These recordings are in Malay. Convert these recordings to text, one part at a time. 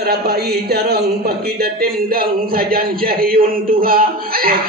Rapai jarang pakida tendang sajan syahiyun tuha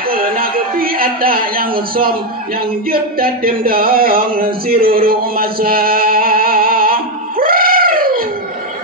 kena gepi ada yang som yang juta tendang siruruk masa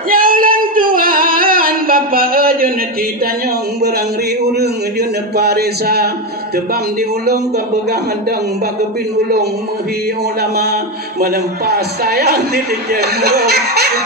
nyalan Tuhan Bapa ajen titanyong berangri urung ajen parisa tebam diulung kepegah medang bagepin ulung muhi ulama menempas sayang ditejemurung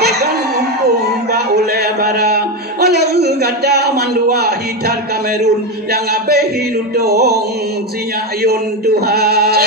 bukan umpung ba ule bara ala gada mandua hitar Kamerun yang abehi ludong sinya yun Tuhan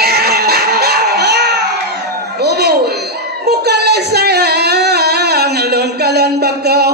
bukanlah sayang alun kalan bakau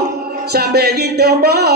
sampai gitu bah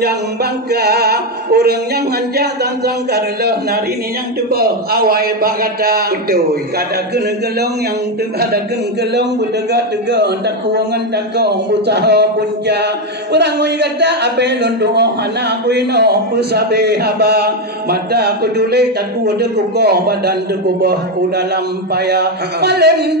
yang bangga orang yang hanja dan sangkar leh nari ni yang tebak awai bagata betul kada gelong yang ada gelong budaga tega tak kuangan tak kau usaha punca orang oi kata abe londo anak kuino pusabe haba mata kedule tak ku de ko badan de ko dalam paya malam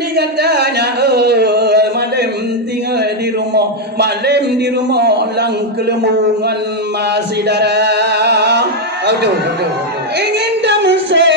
digatanya malam tinggal di rumah malam di rumah lang kelemungan masih darah aduh ingin damse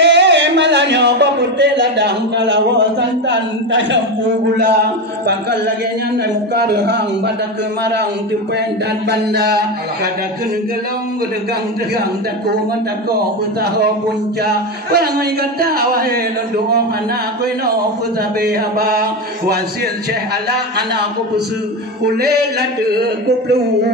malanya babute ladang kalawa santan tayam pula bakal lagi nyan karhang pada kemarang tupen dan banda kada gelong gedegang tak ko usaha punca barang ai kata wae londo anak ko no pusabe haba wasil syekh ala anak ko pusu kule lade ko plu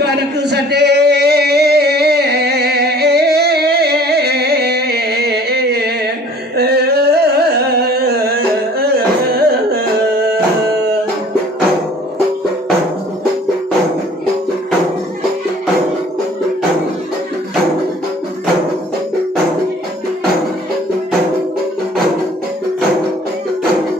kada kesade